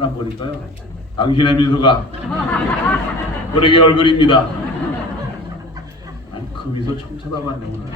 쳐다보니까요. 당신의 미소가 그러게 얼굴입니다. 아니 그 미소 처음 쳐다봤네 오늘.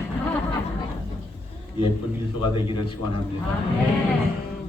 예쁜 미소가 되기를 축원합니다.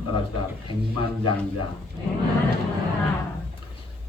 따라합시다. 백만장자.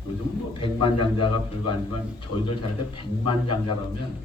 요즘 뭐 백만장자가 별거 아니지만 저희들 잘때 백만장자라면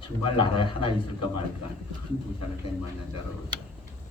정말 나라에 하나 있을까 말까 큰 부자를 백만장자라고 그러죠.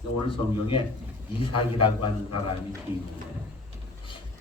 오늘 성경에 이삭이라고 하는 사람이 기인이에요.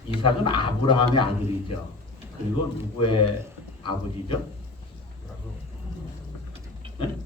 이삭은 아브라함의 아들이죠. 그리고 누구의 아버지죠? 네?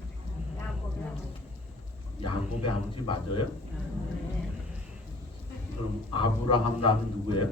야곱의 아버지 맞아요? 그럼 아브라함 다음에 누구예요?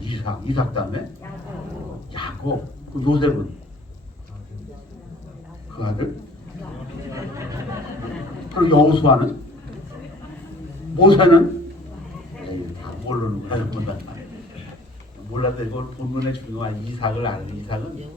이삭 다음에? 야곱. 그 요셉은? 그 아들? 그럼 여호수아는? 모세는? 다 모르는구나. 몰라도 이걸 본문에 중요한 이삭을 아는 이삭은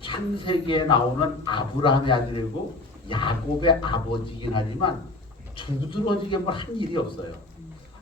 창세기에 나오는 아브라함의 아들이고 야곱의 아버지긴 하지만 두드러지게 뭐 한 일이 없어요.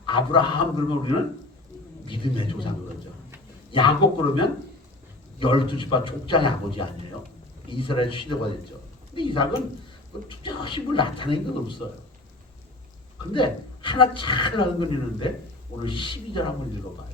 아브라함 그러면 우리는 믿음의 조상 그러죠. 야곱 그러면 12지파 족장의 아버지 아니에요. 이스라엘 시대가 됐죠. 근데 이삭은 특별히 뭘 나타낸 건 없어요. 근데 하나 잘 나는 건 있는데 오늘 12절 한번 읽어봐요.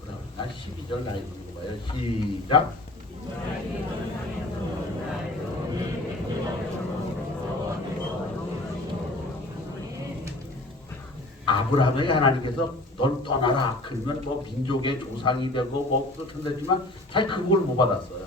그러면 난 12절 나 읽어봐요. 시작. 아브라함에게 하나님께서 널 떠나라 그러면 뭐 민족의 조상이 되고 뭐 그렇던데지만 사실 그걸 못 받았어요.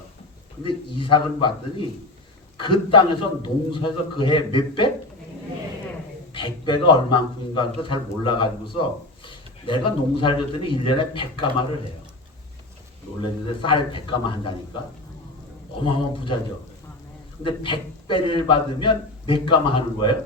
근데 이삭은 봤더니 그 땅에서 농사에서 그 해 몇 배? 100배가 얼만큼인가 하는 거 잘 몰라가지고서 내가 농사를 졌더니 1년에 100가마를 해요. 놀래는데 쌀 100가마 한다니까 어마어마한 부자죠. 근데 100배를 받으면 몇 가마 하는 거예요?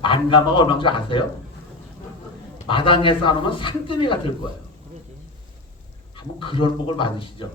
만 가마가 얼마인지 아세요? 마당에 쌓아놓으면 산더미가 될 거예요. 한번 그런 복을 받으시죠.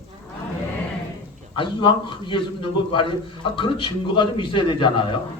이왕 예수 믿는 거 말이에요. 그런 증거가 좀 있어야 되잖아요.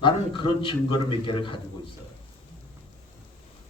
나는 그런 증거를 몇 개를 가지고 있어요.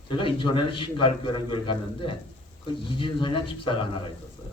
제가 이전에는 신갈교회라는 교회를 갔는데 그 이진선이라는 집사가 하나가 있었어요.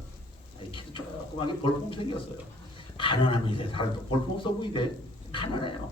키도 조그맣게 볼품 생겼어요. 가난합니다. 사람도 볼품 없어 보이대. 가난해요.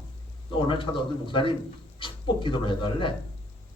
오늘 찾아오더니 목사님 축복 기도를 해달래.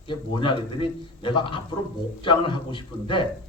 이게 뭐냐 그랬더니 내가 앞으로 목장을 하고 싶은데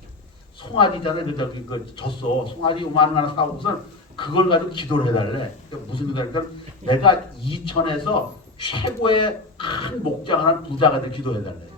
송아지잖아요. 그 졌어. 송아지 5만 원 하나 사오고선 그걸 가지고 기도를 해달래. 무슨 기도니까 내가 이천에서 최고의 큰 목장 하나 부자가 돼 기도해달래.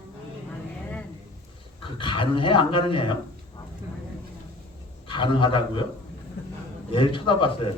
그 가능해 안 가능해요? 가능하다고요? 얘를 쳐다봤어요.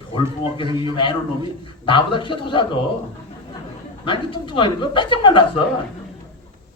볼품없게 생긴 매는 놈이 나보다 키가 더 작아. 난 이렇게 뚱뚱하니까 빼짝 말랐어.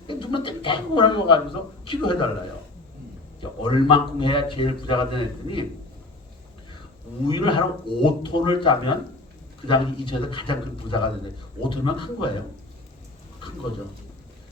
눈만 땡땡하게 와가지고서 기도해달라요. 얼만큼 해야 제일 부자가 되나 했더니 우유를 하루 5톤을 짜면 그 당시 이천에서 가장 큰 부자가 되는데 5톤이면 큰 거예요. 큰 거죠.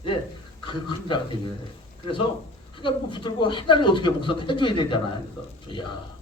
예, 그 큰 부자가 되게 돼요. 그래서 그냥 뭐 붙들고 해달라고 어떻게 목사도 해줘야 되잖아요. 그래서 주야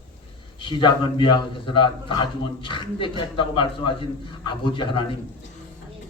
시작은 미약하겠으나 나중은 참되게 한다고 말씀하신 아버지 하나님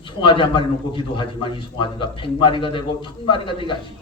송아지 한 마리 놓고 기도하지만 이 송아지가 100마리가 되고 1000마리가 되게 하시고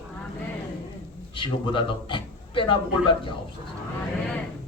지금보다 더 100배나 복을 받게 하옵소서.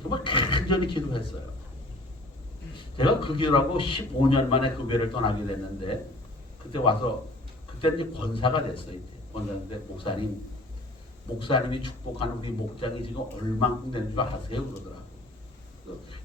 정말 간절히 기도했어요. 제가 그 기도하고 15년 만에 그 교회를 떠나게 됐는데 그때 와서 그때 이제 권사가 됐어요. 권사인데 목사님이 축복하는 우리 목장이 지금 얼만큼 되는 줄 아세요? 그러더라고요.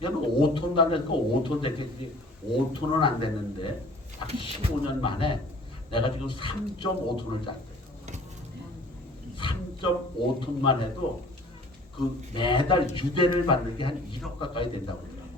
얘는 5톤 달랬고 5톤 됐겠지. 5톤은 안 됐는데 딱 15년 만에 내가 지금 3.5톤을 짰대요. 3.5톤만 해도 그 매달 유대를 받는 게 한 1억 가까이 된다고 그러더라고요.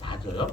맞아요?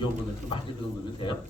요거는 좀 맞을 그 정도면 돼요?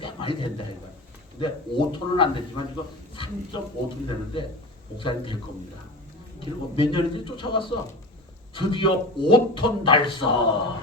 꽤 많이 된다 이거. 근데 5톤은 안 됐지만 지금 3.5톤 되는데 목사님 될 겁니다. 그리고 몇 년인지 쫓아갔어. 드디어 5톤 달성.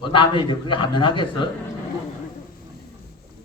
뭐 남의 이제 그게 하면 하겠어?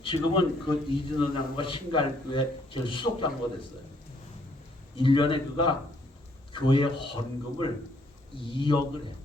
지금은 그 이진원 장로가 신갈교회 제일 수석 장로가 됐어요. 1년에 그가 교회 헌금을 2억을 해요.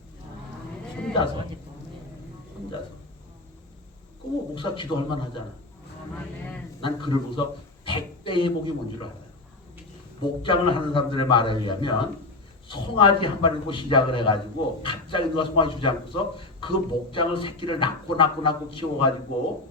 혼자서. 그럼 뭐 목사 기도할 만하잖아. 난 그걸 보고서 100배의 복이 뭔 줄 알아요. 목장을 하는 사람들의 말에 의하면 송아지 한 마리 놓고 시작을 해가지고 갑자기 누가 송아지 주지 않고서 그 목장을 새끼를 낳고 키워가지고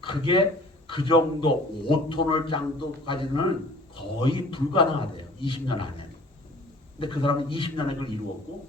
그게 그 정도 5톤을 정도까지는 거의 불가능하대요. 20년 안에. 근데 그 사람은 20년에 그걸 이루었고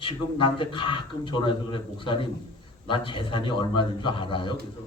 지금 나한테 가끔 전화해서 그래, 목사님 나 재산이 얼마 된 줄 알아요? 그래서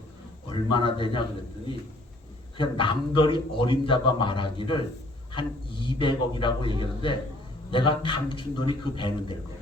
얼마나 되냐 그랬더니 그냥 남들이 어림잡아 말하기를 한 200억이라고 얘기하는데 내가 감춘 돈이 그 배는 될 거예요.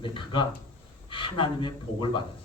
근데 그가 하나님의 복을 받았어요.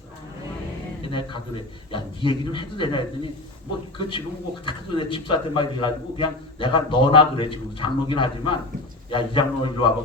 내가 가끔에 야네 얘기 좀 해도 되냐 했더니 뭐 그 지금 뭐 다도 내 집사한테 막 얘기해가지고 그냥 내가 너나 그래, 지금 장로긴 하지만 야 이 장로 이리 와봐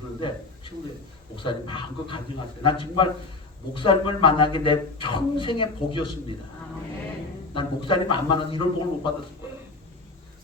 그러는데 친구들 목사님 마음껏 간증하세요. 난 정말 목사님을 만난 게 내 평생의 복이었습니다. 난 목사님 안 만나서 이런 복을 못 받았을 거예요.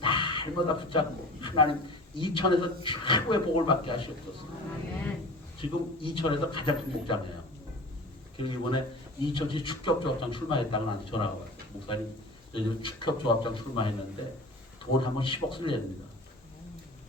날마다 붙잡고 하나님 이천에서 최고의 복을 받게 하시옵소서. 지금 이천에서 가장 큰 목장이에요. 그리고 이번에 이천시 축협조합장 출마했다고 나한테 전화가 왔어요. 목사님 요즘 축협조합장 출마했는데 돈 한번 10억 쓸래야 됩니다.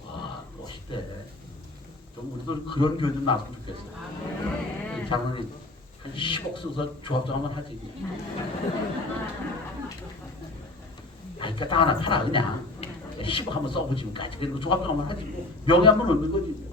와 멋있대. 좀 우리도 그런 교회 좀 나왔으면 좋겠어요. 장로님 한 10억 써서 조합장 한번 하지. 그러니까 땅 하나 팔아 그냥 10억 한번 써보지. 그리고 조합장 한번 하지. 뭐. 명예 한번 얻는 거지.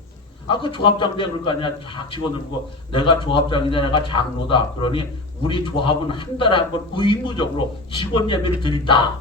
그 조합장 돼 그럴 거 아니야. 쫙 직원들 보고 내가 조합장이냐 내가 장로다. 그러니 우리 조합은 한 달에 한 번 의무적으로 직원 예배를 드린다.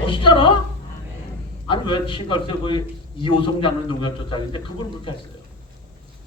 멋있잖아. 아니 왜 신갈세 그 이호성 장로님 농협조장인데 그분은 그렇게 했어요.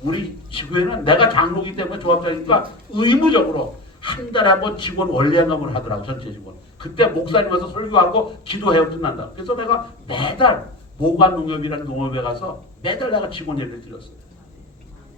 우리 지구에는 내가 장로기 때문에 조합장이니까 의무적으로 한 달에 한 번 직원 원래연금을 하더라고. 전체 직원. 그때 목사님 와서 설교하고 기도해요 끝난다. 그래서 내가 매달 모관 농협이라는 농협에 가서 매달 내가 직원 예배를 드렸어요.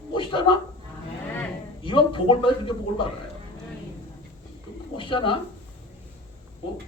멋있잖아? 이왕 복을 받아야 그렇게 복을 받아요. 멋있잖아?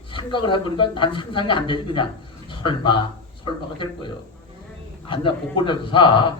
생각을 해보니까 난 상상이 안 되지. 그냥 설마가 될 거예요. 아니야 복권이라도 사.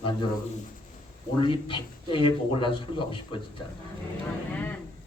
난 여러분 오늘 이 100배의 복을 난 설교하고 싶어요. 진짜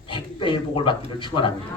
100배의 복을 받기를 축원합니다.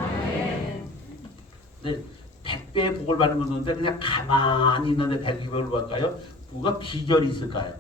근데 100배의 복을 받는 건데 그냥 가만히 있는데 100배를 받을까요? 뭐가 비결이 있을까요?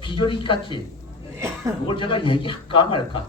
비결이 있겠지. 이걸 제가 얘기할까 말까?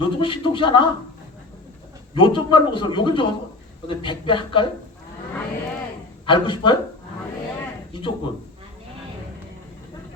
요쪽은 신통치 않아. 요쪽만 먹어서 여기 좀 근데 100배 할까요? 알고 싶어요? 이쪽 분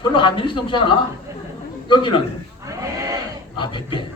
별로 안전이 신통치 않아. 여기는 100배.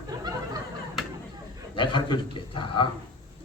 내가 가르쳐줄게. 자,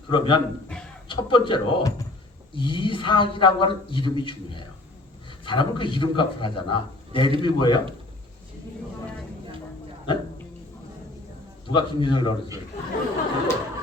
그러면 첫 번째로 이삭이라고 하는 이름이 중요해요. 사람은 그 이름 값을 하잖아. 내 이름이 뭐예요? 네? 누가 김진성이라고 그랬어요?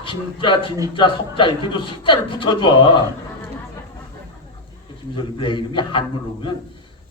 김자, 진자, 석자 이렇게 또 숫자를 붙여줘. 김진성이 내 이름이 한문으로 보면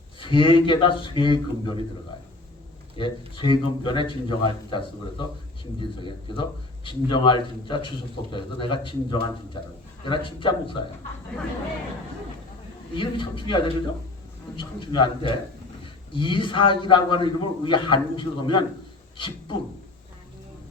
세 개다 쇠금변이 들어가요. 예, 쇠금변에 진정할 진자 쓰고 그래서 김진성이에요. 그래서 진정할 진짜 주석석자에서 내가 진정한 진짜라고. 내가 진짜 목사야. 이름이 참 중요하죠, 그죠? 참 중요한데 이삭이라고 하는 이름을 우리 한국식으로 보면 기쁨,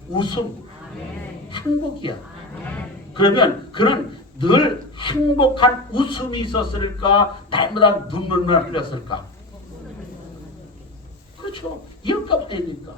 웃음, 행복이야. 그러면 그는 늘 행복한 웃음이 있었을까? 날마다 눈물만 흘렸을까? 그렇죠. 이럴까 봐야 되니까.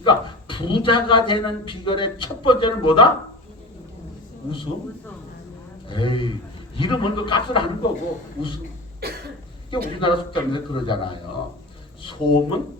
그러니까 부자가 되는 비결의 첫 번째는 뭐다? 웃음. 에이, 이름은 그 값을 하는 거고 웃음. 이게 우리나라 속담에 그러잖아요. 소문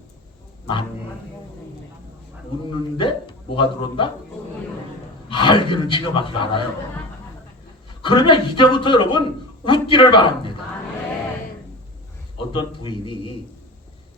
웃는데 뭐가 들어온다? 알기는 기가 막히게 알아요. 그러면 이제부터 여러분 웃기를 바랍니다. 어떤 부인이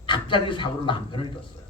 갑자기 사고로 남편을 잃었어요.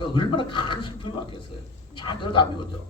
얼마나 큰 슬픔이 왔겠어요. 좌절감이 오죠.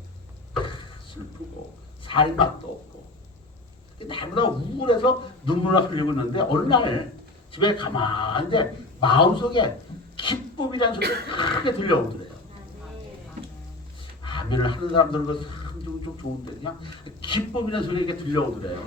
슬프고 살 맛도 없고 날마다 우울해서 눈물을 흘리고 있는데 어느 날 집에 가만히 이제 마음속에 기쁨이라는 소리가 크게 들려오더래요. 아멘을 하는 사람들은 좀 좋은데 그냥 기쁨이라는 소리가 이렇게 들려오더래요.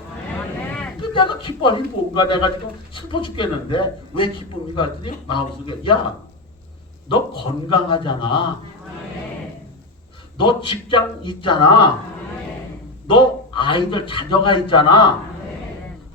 근데 내가 기뻐하니 뭔가 내가 지금 슬퍼 죽겠는데 왜 기쁨인가 했더니 마음속에 야, 너 건강하잖아. 너 직장 있잖아. 너 아이들 자녀가 있잖아.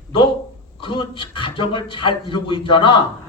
너 그 가정을 잘 이루고 있잖아.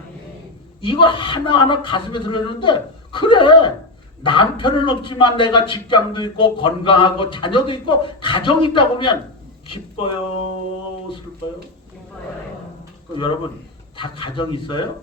이걸 하나하나 가슴에 들어있는데 그래. 남편은 없지만 내가 직장도 있고 건강하고 자녀도 있고 가정이 있다 보면 기뻐요? 슬퍼요? 기뻐요. 그럼 여러분 다 가정이 있어요?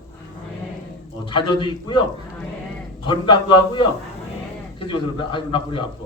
자녀도 있고요. 건강도 하고요. 그래서 요새 그래. 아이고 나 허리 아파.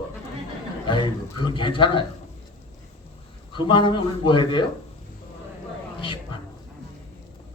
아이고 그건 괜찮아요. 그만하면 우리 뭐 해야 돼요? 기뻐하는 거예요.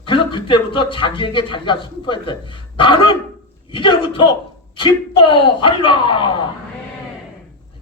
그래서 그때부터 자기에게 자기가 선포했대. 나는 이제부터 기뻐하리라.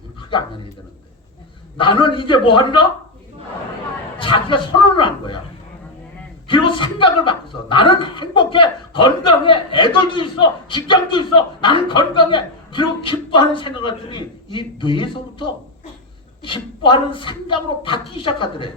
이걸 크게 안 해야 되는데. 나는 이제 뭐 하리라? 자기가 선언을 한 거야. 그리고 생각을 바꿔서 나는 행복해, 건강해, 애들도 있어, 직장도 있어, 나는 건강해. 그리고 기뻐하는 생각을 했더니 이 뇌에서부터 기뻐하는 생각으로 바뀌기 시작하더래.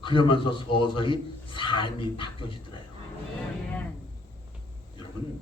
그러면서 서서히 삶이 바뀌어지더래요. 여러분,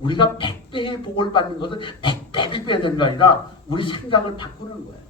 우리가 100배의 복을 받는 것은 100배 되는 게 아니라 우리 생각을 바꾸는 거예요.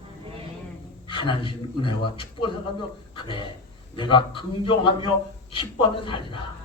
하나님 은혜와 축복을 생각하며 그래, 내가 긍정하며 기뻐하며 살리라.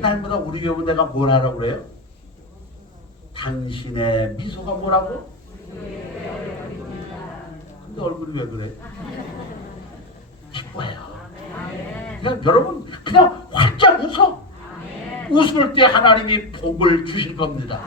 날마다 우리 교회 내가 뭘 하라고 그래요? 당신의 미소가 뭐라고? 근데 얼굴이 왜 그래? 기뻐해요. 그냥 여러분 그냥 활짝 웃어. 웃을 때 하나님이 복을 주실 겁니다.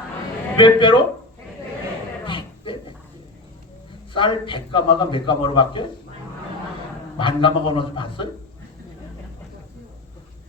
몇 배로? 100배. 쌀 100가마가 몇 가마로 바뀌어요? 10,000가마가 어느새 봤어요?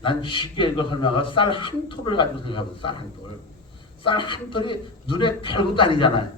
난 쉽게 이거 설명하고 쌀 한 톨을 가지고 생각해보세요. 쌀 한 톨. 쌀 한 톨이 눈에 별것도 아니잖아요.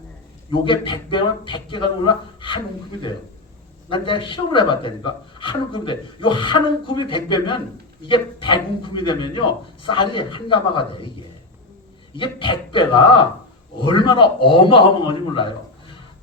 요게 100배면 100개가 넘으면 한 움큼이 돼요. 난 제가 시험을 해봤다니까. 한 움큼이 돼. 요 한 움큼이 100배면 이게 100움큼이 되면요. 쌀이 한 가마가 돼, 이게. 이게 100배가 얼마나 어마어마한지 몰라요.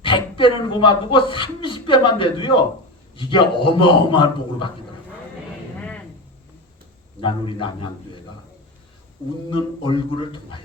100배는 그만두고 30배만 돼도요. 이게 어마어마한 복으로 바뀌더라고요. 난 우리 남양교회가 웃는 얼굴을 통하여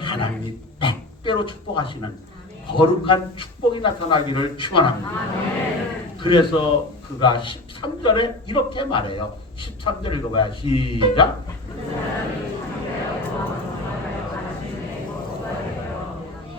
하나님이 100배로 축복하시는 거룩한 축복이 나타나기를 축원합니다. 그래서 그가 13절에 이렇게 말해요. 13절 읽어봐요. 시작.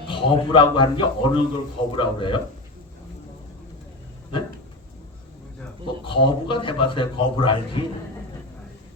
거부라고 하는 게 어느 걸 거부라고 그래요? 네? 뭐 거부가 돼봤어요. 거부를 알지?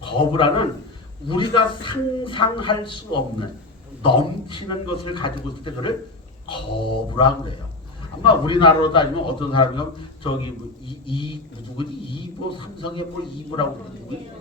거부라는 우리가 상상할 수 없는 넘치는 것을 가지고 있을 때 그를 거부라고 그래요. 아마 우리나라로 따지면 어떤 사람이면 저기 누구지? 삼성의 뭘 이부라고 그러지?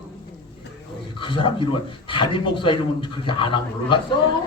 그 사람 이름은 담임 목사 이름은 그렇게 안 하고 올라갔어?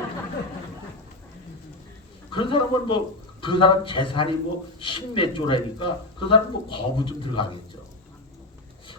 그런 사람은 뭐 그 사람 재산이 뭐 십몇 조라니까 그 사람은 뭐 거부 좀 들어가겠죠.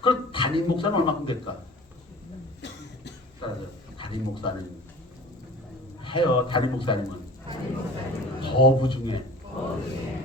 그럼 담임 목사는 얼마큼 될까? 담임 목사는 해요. 담임 목사님은 거부 중에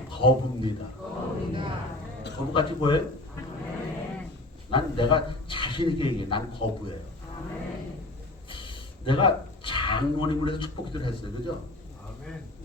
거부입니다. 거부같이 보여요? 난 내가 자신 있게 얘기해. 난 거부예요. 내가 장로님을 해서 축복기도를 했어요. 그죠?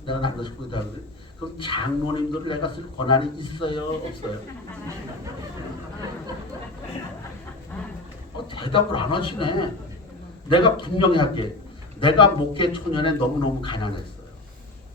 내가 남자 축복기도 하거든. 그럼 장로님들을 내가 쓸 권한이 있어요? 없어요? 대답을 안 하시네. 내가 분명히 할게. 내가 목회 초년에 너무너무 가난했어요.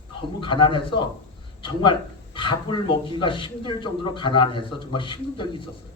너무 가난해서 정말 밥을 먹기가 힘들 정도로 가난해서 정말 힘든 적이 있었어요.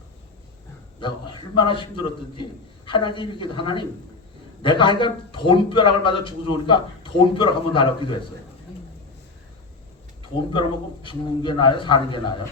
내가 얼마나 힘들었든지 하나님 이렇게 하나님 내가 하여간 돈벼락을 맞아 죽어 좋으니까 돈벼락 한번 달라고 기도했어요. 돈벼락 먹고 죽는 게 나아요? 사는 게 나아요?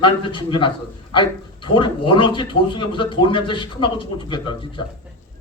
난 그때 죽는 게 낫어. 아니 돈이 원 없이 돈 속에 무슨 돈 냄새 시큼하고 죽겠다 진짜.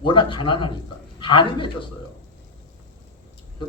워낙 가난하니까 한이 맺혔어요.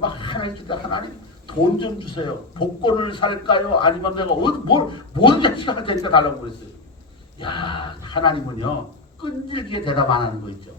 막 하나님 기도 하나님 돈 좀 주세요. 복권을 살까요? 아니면 내가 모든 자식을 할 테니까 달라고 그랬어요. 야 하나님은요 끈질기게 대답 안 하는 거 있죠.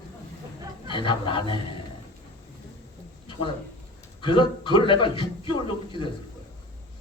대답을 안 해. 정말 그래서 그걸 내가 6개월 정도 기도했을 거예요.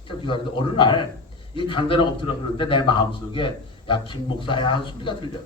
진짜 기도하는데 어느 날 이 강단에 엎드려 그러는데 내 마음속에 야 김 목사야 소리가 들려요.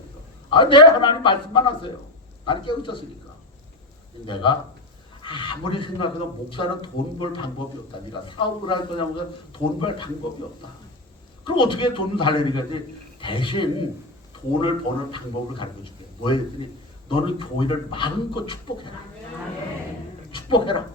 네 하나님 말씀만 하세요. 나는 깨어 있었으니까. 내가 아무리 생각해도 목사는 돈 벌 방법이 없다. 네가 사업을 할 거냐고 돈 벌 방법이 없다. 그럼 어떻게 돈을 달래니까 대신 돈을 버는 방법을 가르쳐 줄게. 뭐해 했더니 너는 교회를 마음껏 축복해라. 축복해라.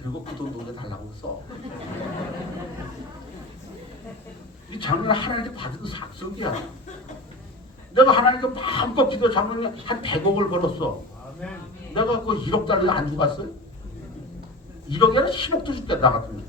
그리고 그 돈 너네 달라고 써. 이 장로는 하나님께 받은 삭석이야. 내가 하나님께 마음껏 기도 장로님 한 100억을 벌었어. 내가 그 1억짜리 안 주갔어요? 1억이 아니라 10억도 줄게 나 같으면.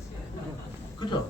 그죠?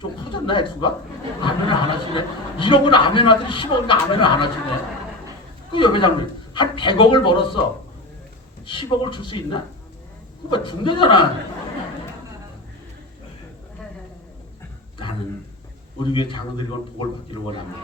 좀 커졌나 액수가? 아멘을 안 하시네. 1억은 아멘 하더니 10억이니까 아멘을 안 하시네. 그 옆에 장로님 한 100억을 벌었어. 10억을 줄 수 있나? 그거 중대잖아. 나는 우리 교회 장로들이 복을 받기를 원합니다.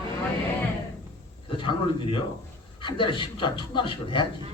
그래서 장로님들이요 한 달에 10조 한 1,000만 원씩은 해야지.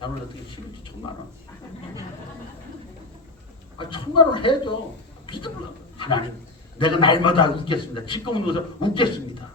장로님 어떻게 11조 1,000만 원? 1,000만 원 해야죠. 믿음으로 하나님 내가 날마다 웃겠습니다. 지금은 웃어 웃겠습니다.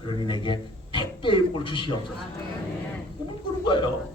그러니 내게 100배의 복을 주시옵소서. 꿈을 꾸는 거예요.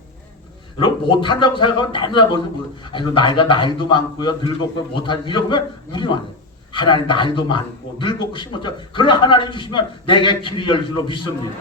여러분 못한다고 생각하면 날마다 뭐 아니 나이가 나이도 많고요 늙었고 못하는 이러면 우리는 안 해요. 하나님 나이도 많고 늙었고 심었죠. 그러나 하나님 주시면 내게 길이 열 줄로 믿습니다.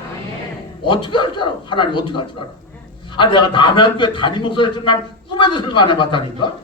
어떻게 할 줄 알아? 하나님 어떻게 할 줄 알아? 내가 남양교회 담임 목사 될 줄 난 꿈에도 생각 안 해봤다니까.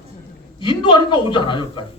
인도하니까 오잖아 여기까지.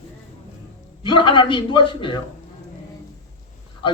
이건 하나님 인도하시네요.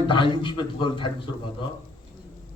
나이 60에 누가 담임 목사를 받아?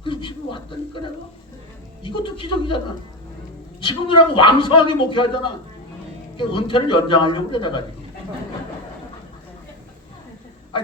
그 60에 왔다니까 내가. 이것도 기적이잖아. 지금이라고 왕성하게 목회하잖아. 은퇴를 연장하려고 그래 내가 지금.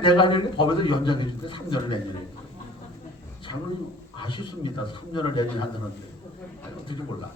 내가 하려는 게 법에서 연장해 줄 때 3년을 내년에. 장로님 아쉽습니다. 3년을 내년 한다는데. 어떻게 몰라.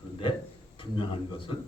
그런데 분명한 것은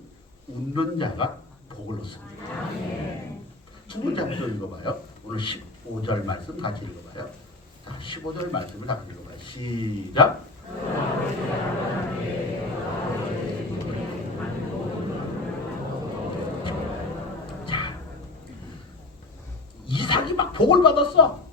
웃는 자가 복을 얻습니다. 두 번째 한번 읽어봐요. 오늘 15절 말씀 같이 읽어봐요. 자, 15절 말씀을 같이 읽어봐요. 시작. 이삭이 막 복을 받았어.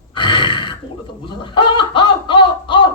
복을 받았어. 웃어서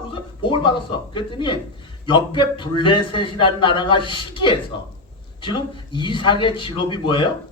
웃어 복을 받았어. 그랬더니 옆에 블레셋이라는 나라가 시기해서 지금 이삭의 직업이 뭐예요?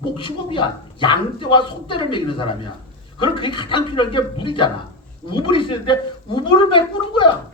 목축업이야. 양떼와 소떼를 먹이는 사람이야. 그럼 그게 가장 필요한 게 물이잖아. 우물이 있을 때 우물을 메꾸는 거야.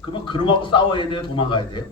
그러면 그놈하고 싸워야 돼요? 도망가야 돼요?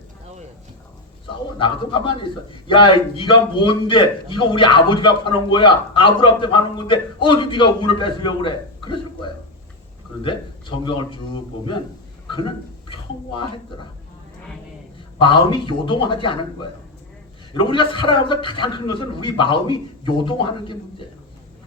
싸워. 나 같으면 가만히 있어. 야, 네가 뭔데? 이거 우리 아버지가 파는 거야. 아브라함 때 파는 건데 어디 네가 우물을 뺏으려고 그래? 그랬을 거예요. 그런데 성경을 쭉 보면 그는 평화했더라. 마음이 요동하지 않은 거예요. 여러분 우리가 살아가면서 가장 큰 것은 우리 마음이 요동하는 게 문제예요.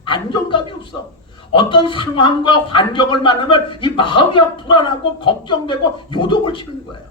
안정감이 없어. 어떤 상황과 환경을 만나면 이 마음이 불안하고 걱정되고 요동을 치는 거예요.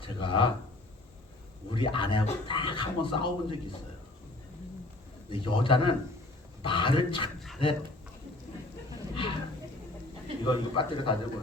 제가 우리 아내하고 딱 한번 싸워본 적이 있어요. 근데 여자는 말을 참 잘해요. 이거 배터리 다 되고.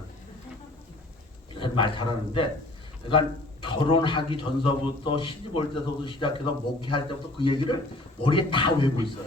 말 잘하는데, 그러니까 결혼하기 전서부터 시집 올 때서부터 시작해서 목회할 때부터 그 얘기를 머리에 다 외우고 있어요.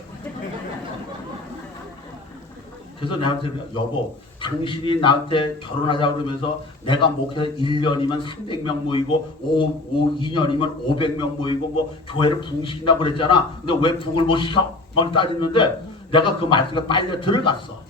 그래서 내한테 여보, 당신이 나한테 결혼하자 그러면서 내가 목회 1년이면 300명 모이고 2년이면 500명 모이고 뭐 교회를 붕시킨다고 그랬잖아. 근데 왜 붕을 못 시켜? 막 따지는데 내가 그 말씀에 빨려 들어갔어.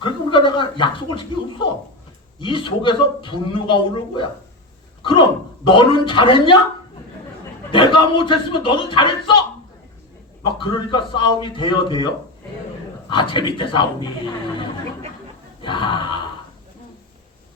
그러니까 우리가 내가 약속을 지킬 게 없어. 이 속에서 분노가 오는 거야. 그럼 너는 잘했냐? 내가 못했으면 너는 잘했어? 막 그러니까 싸움이 돼요? 재밌대 싸움이. 야,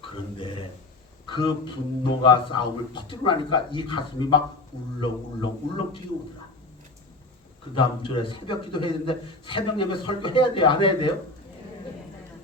그런데 그 분노가 싸움을 퍼뜨리고 나니까 이 가슴이 막 울렁울렁 뛰어오더라. 그 다음 주에 새벽 기도 해야 되는데 새벽 예배 설교 해야 돼요? 안 해야 돼요?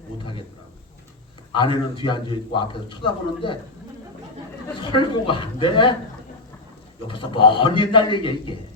못하겠더라고. 아내는 뒤에 앉아있고 앞에서 쳐다보는데 설교가 안 돼. 옆에서 먼 옛날 얘기야 이게.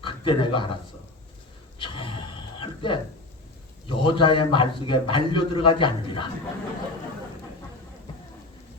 그때 내가 알았어. 절대 여자의 말 속에 말려 들어가지 않으리라.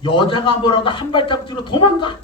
여자가 뭐라도 한 발짝 뒤로 도망가.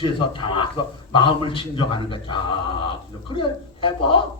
뒤에서 쫙서 마음을 진정하는 거야. 쫙. 그래, 해봐.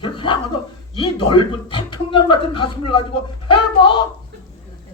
그냥 하면서 이 넓은 태평양 같은 가슴을 가지고 해봐.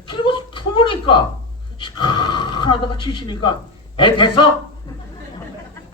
그리고 품으니까 시원하다가 지시니까 애 됐어?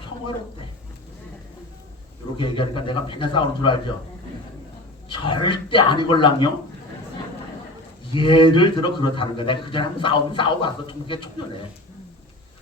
평화롭대. 이렇게 얘기하니까 내가 맨날 싸우는 줄 알죠? 절대 아니걸랑요. 예를 들어 그렇다는 거야. 내가 그전에 한번 싸워봤어. 그게 초년에.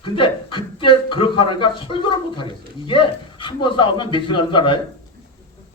근데 그때 그렇게 하니까 설교를 못하겠어. 이게 한 번 싸우면 며칠 가는 줄 알아요?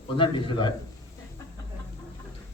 오늘 며칠 가요?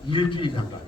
일주일 이상 가요.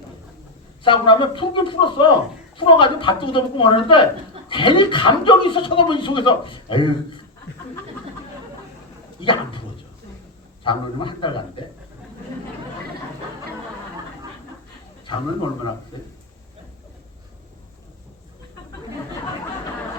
싸우고 나면 풀긴 풀었어. 풀어가지고 밥도 얻어먹고 하는데 괜히 감정이 있어. 쳐다보니 속에서 에휴, 이게 안 풀어져. 장로님은 한 달 갔는데 장로님 얼마나 갔어요?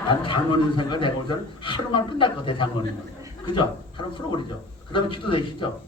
난 장로님 생각 내가 볼 때는 하루만 끝날 것 같아. 장로님은 그죠? 하루 풀어버리죠. 그 다음에 기도되시죠?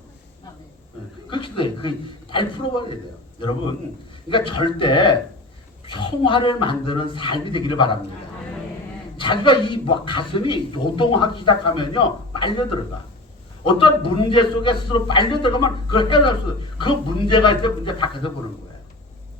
그 기도해. 잘 풀어버려야 돼요. 여러분, 그러니까 절대 평화를 만드는 삶이 되기를 바랍니다. 자기가 이 가슴이 요동하기 시작하면요 빨려 들어가. 어떤 문제 속에 스스로 빨려 들어가면 그걸 해결할 수 없어요. 그 문제가 있을 때 문제 밖에서 보는 거예요.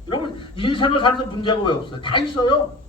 여러분, 인생을 살면서 문제가 왜 없어요? 다 있어요.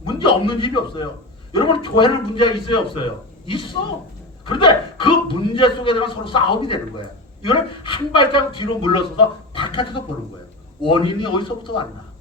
문제 없는 집이 없어요. 여러분, 교회는 문제가 있어요, 없어요? 있어. 그런데 그 문제 속에 들어가 서로 싸움이 되는 거예요. 이거를 한 발자국 뒤로 물러서서 바깥에서 보는 거예요. 원인이 어디서부터 왔나?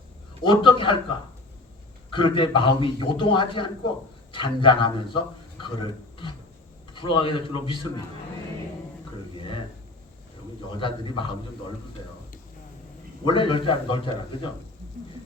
어떻게 할까? 그럴 때 마음이 요동하지 않고 잔잔하면서 그를 풀어가게 될 줄로 믿습니다. 그러기에 여러분, 여자들이 마음이 좀 넓으세요. 원래 넓잖아, 그죠?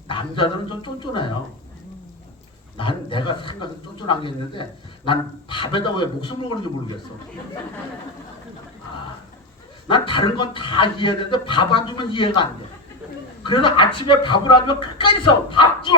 남자들은 좀 쫀쫀해요. 내가 생각해서 쫀쫀한 게 있는데 난 밥에다 왜 목숨을 거는지 모르겠어. 난 다른 건 다 이해되는데 밥 안 주면 이해가 안 돼. 그래서 아침에 밥을 안 주면 끝까지 써. 밥 줘!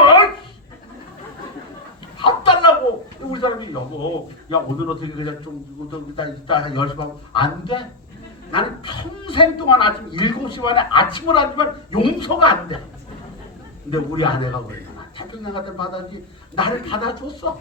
밥 달라고. 우리 사람이 여보, 야 오늘 어떻게 그냥 좀 이따 10시 반 안 돼? 나는 평생 동안 아침 7시 반에 아침을 안 주면 용서가 안 돼. 근데 우리 아내가 그러잖아. 태평양 같은 바다지 나를 받아줬어.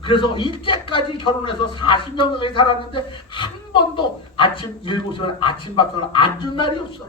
그래서 이때까지 결혼해서 40년 가까이 살았는데 한 번도 아침 7시 반에 아침밥을 안 준 날이 없어.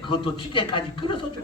그것도 찌개까지 끓여서 줘.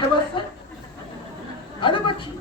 해봤어? 안 해봤지?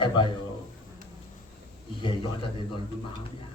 해봐요. 이게 여자들의 넓은 마음이야.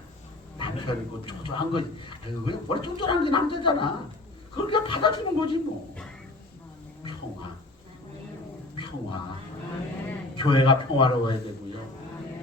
남편이고 초조한 거지. 아유, 원래 초조한 게 남자잖아. 그걸 그냥 받아주는 거지 뭐. 평화. 교회가 평화로워야 되고요.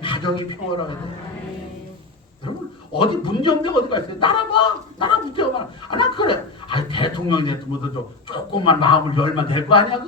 가정이 평화로워야 돼요. 여러분, 어디 문제 없는 데가 어디가 있어요? 나라 문제가 많아. 난 그래. 대통령이 됐든 뭐든 조금만 마음을 열면 될 거 아니야.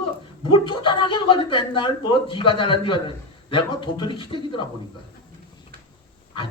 뭘 쪼잔하게 해가지고 맨날 네가 잘해, 네가 잘해. 내가 도토리 키대기더라 보니까.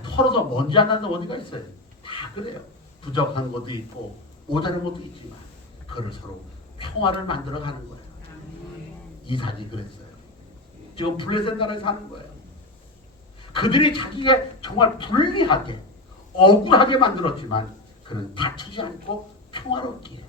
털어서 먼지 안 나는 어디가 있어요. 다 그래요. 부족한 것도 있고 모자란 것도 있지만 그걸 서로 평화를 만들어 가는 거예요. 이삭이 그랬어요. 지금 블레셋 나라에 사는 거예요. 그들이 자기가 정말 불리하게 억울하게 만들었지만 그는 다투지 않고 평화롭기에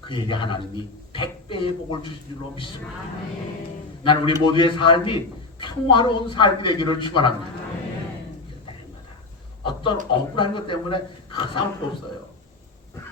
그에게 하나님이 100배의 복을 주신 줄로 믿습니다. 나는 우리 모두의 삶이 평화로운 삶이 되기를 축원합니다. 어떤 억울한 것 때문에 그 싸울 게 없어요.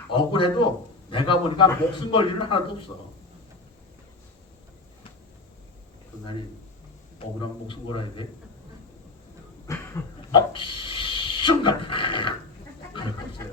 억울해도 내가 보니까 목숨 걸 일은 하나도 없어. 그날이 억울하면 목숨 걸어야 돼. 순간 그럴 거 없어요.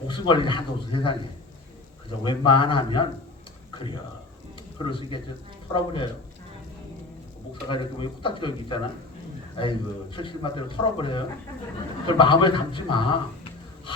목숨 걸 일이 하나도 없어 세상에. 그저 웬만하면 그래요. 그럴 수 있겠죠. 털어버려요. 목사가 이렇게 보면 코딱지가 여기 있잖아. 아이고 70만대로 털어버려요. 그걸 마음에 담지 마.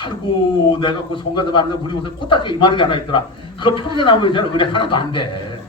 아이고 내가 그 성가대 봤는데 우리 무슨 코딱지가 이만하게 하나 있더라. 그거 평생 남으면 이제는 은혜 하나도 안 돼.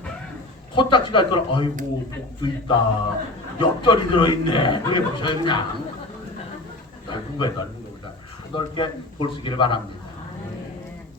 코딱지가 있더라. 아이고 복도 있다. 옆절이 들어있네. 그게 보셔요 그냥. 넓은 거보다 넓게 볼 수 있기를 바랍니다.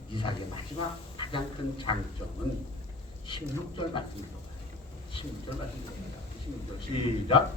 이삭의 마지막 가장 큰 장점은 16절 말씀입니다. 16절 말씀입니다. 16절 시작.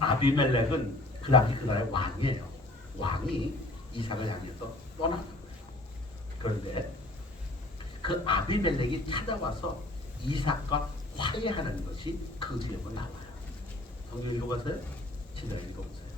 아비멜렉은 그 당시 그 나라의 왕이에요. 왕이 이삭을 향해서 떠난 거예요. 그런데 그 아비멜렉이 찾아와서 이삭과 화해하는 것이 그 뒤에서 나와요. 성경 읽어보세요. 제가 읽어보세요.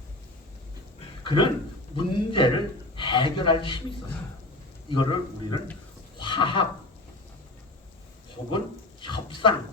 그는 문제를 해결할 힘이 있었어요. 이거를 우리는 화합 혹은 협상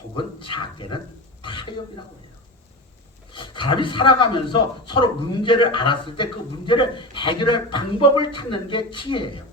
혹은 작게는 타협이라고 해요. 사람이 살아가면서 서로 문제를 알았을 때 그 문제를 해결할 방법을 찾는 게 지혜예요.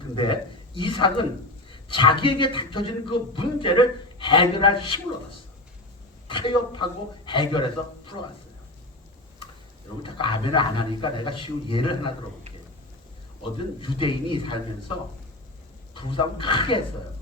근데 이삭은 자기에게 닥쳐진 그 문제를 해결할 힘을 얻었어. 타협하고 해결해서 풀어갔어요. 여러분 자꾸 아멘을 안 하니까 내가 쉬운 예를 하나 들어볼게요. 어떤 유대인이 살면서 부부싸움 크게 했어요.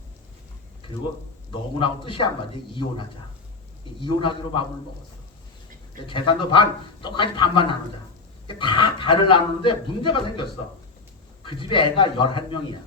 그리고 너무나도 뜻이 안 맞아. 이혼하자. 이혼하기로 마음을 먹었어. 재산도 반, 똑같이 반반 나누자. 다 반을 나누는데 문제가 생겼어. 그 집에 애가 11명이야.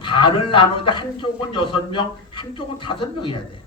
반을 나누는데 한쪽은 6명, 한쪽은 5명이어야 돼.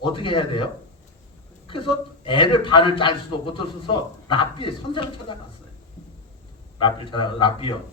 어떻게 해야 돼요? 그래서 애를 반을 짤 수도 없고 어쩌서 랍비 선생을 찾아갔어요. 랍비를 찾아가서 랍비요.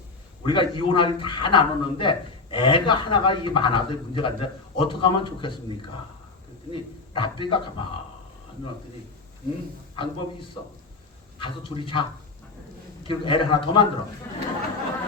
우리가 이혼하기 다 나누는데 애가 하나가 이게 많아서 문제가 있는데 어떻게 하면 좋겠습니까? 그랬더니 랍비가 가만히 놨더니 방법이 있어. 가서 둘이 자. 그리고 애를 하나 더 만들어.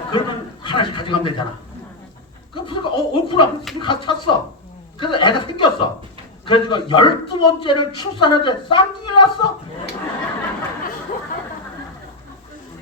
그러면 하나씩 가져가면 되잖아. 그러니까 옳구나. 둘이 가서 찼어. 그래서 애가 생겼어. 그래서 12번째를 출산했는데 쌍둥이를 낳았어.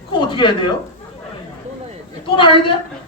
그거 어떻게 해야 돼요? 또 낳아야 돼?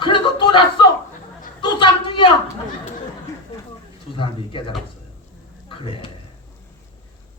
그래도 또 낳았어. 또 쌍둥이야. 두 사람이 깨달았어요. 그래.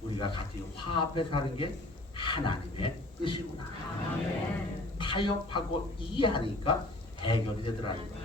우리가 같이 화합해 사는 게 하나님의 뜻이구나. 타협하고 이해하니까 해결이 되더라는 거야.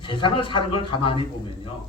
세상을 사는 걸 가만히 보면요.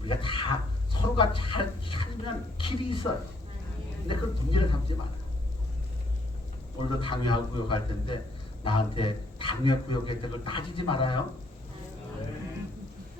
우리가 다 서로가 잘 살면 길이 있어요. 근데 그 문제를 삼지 말아요. 오늘도 당회하고 구역할 텐데 나한테 당회 구역 혜택을 따지지 말아요.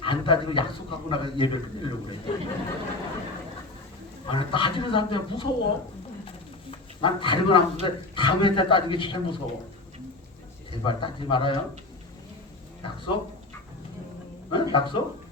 안 따지고 약속하고 나가 예배를 끝내려고 그래. 아니 따지는 사람들 무서워. 난 다른 건 안 무서운데 당회 때 따지는 게 제일 무서워. 제발 따지지 말아요. 약속? 응? 약속?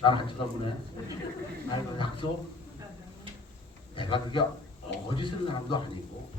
날 안 쳐다보네. 아이고 약속? 내가 그게 어거지 쓰는 사람도 아니고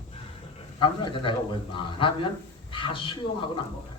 사람들 이제 내가 웬만하면 다 수용하고 넘어가요.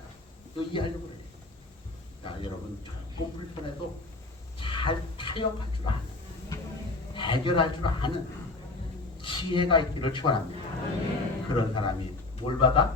이거 이해하려고 그래. 자, 여러분 조금 불편해도 잘 타협할 줄 아는, 해결할 줄 아는 지혜가 있기를 축원합니다. 그런 사람이 뭘 받아?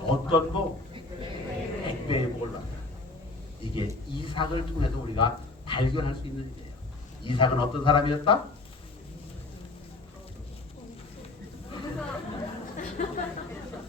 어떤 복? 100배의 복을 받아. 이게 이삭을 통해서 우리가 발견할 수 있는 일이에요. 이삭은 어떤 사람이었다?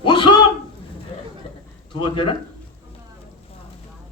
웃음! 두 번째는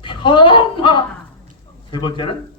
평화. 세 번째는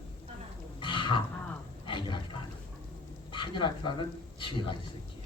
다 해결할 줄 아는, 타결할 줄 아는 지혜가 있었기에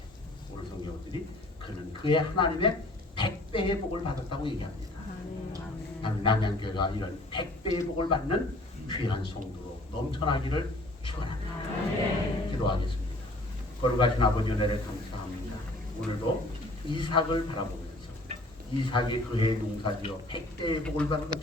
오늘 성경들이 그는 그의 하나님의 100배의 복을 받았다고 얘기합니다. 남양교회가 이런 100배의 복을 받는 귀한 성도로 넘쳐나기를 축원합니다. 기도하겠습니다. 거룩하신 아버지 은혜를 감사합니다. 오늘도 이삭을 바라보면서 이삭이 그의 농사지어 100배의 복을 받는 것